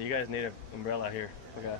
You guys need an umbrella here. Okay.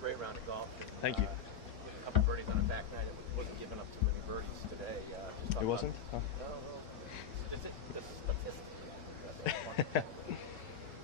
Great round of golf. Thank you. A couple birdies on a back nine. It wasn't giving up too many birdies today. It wasn't? Huh? No.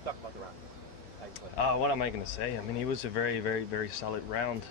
Talk about the round. What am I going to say? I mean, it was a very, very, very solid round.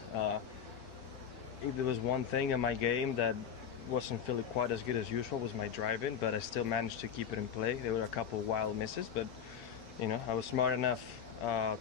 If there was one thing in my game that wasn't feeling quite as good as usual was my driving, but I still managed to keep it in play. There were a couple of wild misses, but you know, I was smart enough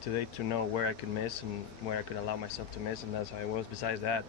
today to know where I could miss and where I could allow myself to miss, and that's how I was. Besides that,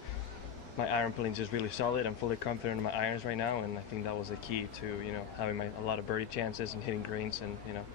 my iron playing is just really solid. I'm fully confident in my irons right now, and I think that was the key to, you know, having a lot of birdie chances and hitting greens and, you know,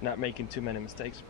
not making too many mistakes.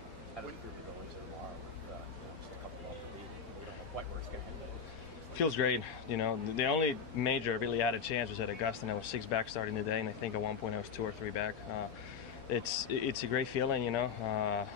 Feels great. You know, the only major I really had a chance was at Augusta, and I was 6 back starting the day, and I think at one point I was 2 or 3 back. It's a great feeling, you know.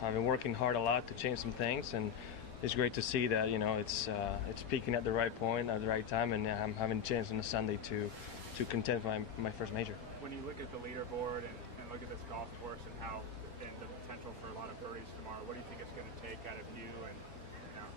I've been working hard a lot to change some things, and it's great to see that, you know, it's peaking at the right point at the right time, and I'm having a chance on a Sunday to contend for my first major. When you look at the leaderboard and look at this golf course and the potential for a lot of birdies tomorrow, what do you think it's going to take out of you and, you know,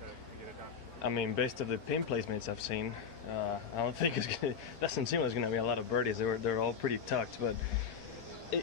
to get it done? I mean, based on the pin placements I've seen, I don't think it doesn't seem like there's going to be a lot of birdies. They're all pretty tucked, but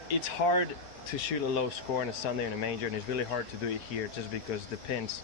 it's hard to shoot a low score on a Sunday in a major, and it's really hard to do it here just because the pins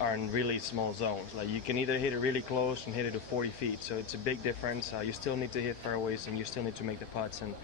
are in really small zones. Like, you can either hit it really close and hit it to 40 feet, so it's a big difference. You still need to hit fairways, and you still need to make the putts, and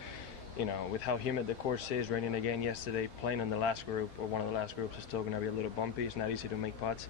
you know, with how humid the course is, raining again yesterday, playing on the last group, or one of the last groups, is still going to be a little bumpy. It's not easy to make putts.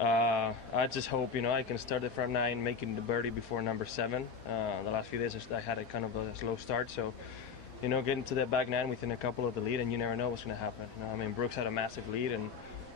I just hope, you know, I can start the front nine, making the birdie before number 7. The last few days I had a kind of a slow start, so, you know, getting to that back nine within a couple of the lead, and you never know what's going to happen. You know, I mean, Brooks had a massive lead, and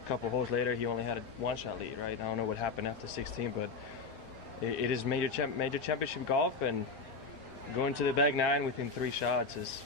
a couple holes later he only had a 1-shot lead, right? I don't know what happened after 16, but it is major championship golf, and going to the back nine within 3 shots is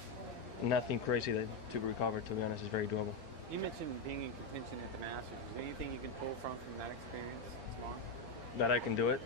nothing crazy to recover. To be honest, it's very doable. You mentioned being in contention at the Masters. Is there anything you can pull from that experience tomorrow? That I can do it,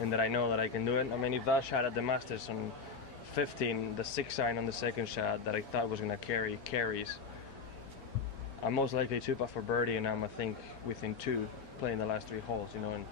and that I know that I can do it. I mean, if that shot at the Masters on 15, the 6 iron on the second shot that I thought was going to carries, I'm most likely to putt for birdie, and I'm, I think, within 2 playing the last 3 holes, you know, and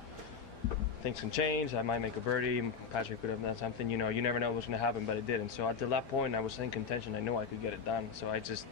things can change. I might make a birdie. Patrick could have done something. You know, you never know what's going to happen, but it didn't. So at that point, I was in contention. I know I could get it done. So I just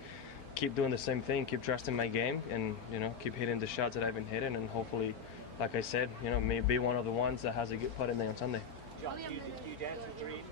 keep doing the same thing, keep trusting my game, and, you know, keep hitting the shots that I've been hitting, and hopefully, like I said, you know, maybe one of the ones that has a good putt in there on Sunday. Jon, did you dance a dream?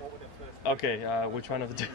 What were the first? Okay, which one of the two? You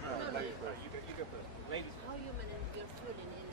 go first. Ladies. How you manage your food in this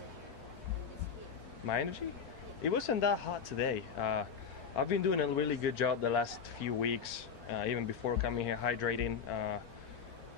heat? My energy? It wasn't that hot today. I've been doing a really good job the last few weeks, even before coming here, hydrating.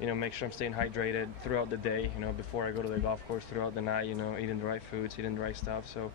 You know, make sure I'm staying hydrated throughout the day, you know, before I go to the golf course, throughout the night, you know, eating the right foods, eating the right stuff. So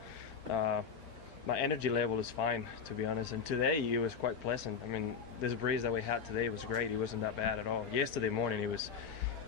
my energy level is fine, to be honest. And today it was quite pleasant. I mean, this breeze that we had today was great. It wasn't that bad at all. Yesterday morning it was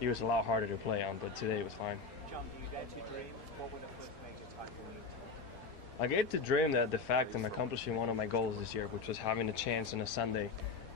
a lot harder to play on, but today it was fine. Jon, do you dare to dream? What were the first major title you took? I get to dream that the fact I'm accomplishing one of my goals this year, which was having a chance on a Sunday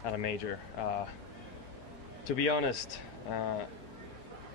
at a major. To be honest,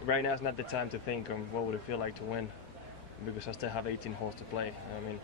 right now is not the time to think of what would it feel like to win, because I still have 18 holes to play. I mean,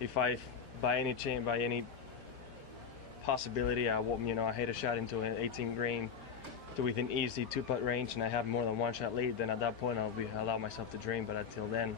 if I, by any possibility, I hit a shot into an 18 green to within easy 2-putt range, and I have more than 1-shot lead, then at that point I'll allow myself to dream. But until then,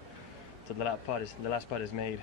till the last putt is made,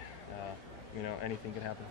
you know, anything can happen.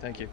Thank you.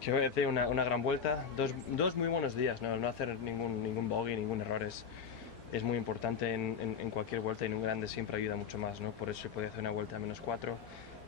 Que voy a hacer una gran vuelta, dos muy buenos días, no hacer ningún bogey, ningún error es muy importante en cualquier vuelta, y en un grande siempre ayuda mucho más, ¿no? Por eso podía hacer una vuelta a -4,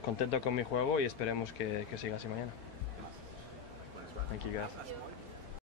contento con mi juego, y esperemos que siga así mañana. Thank you guys.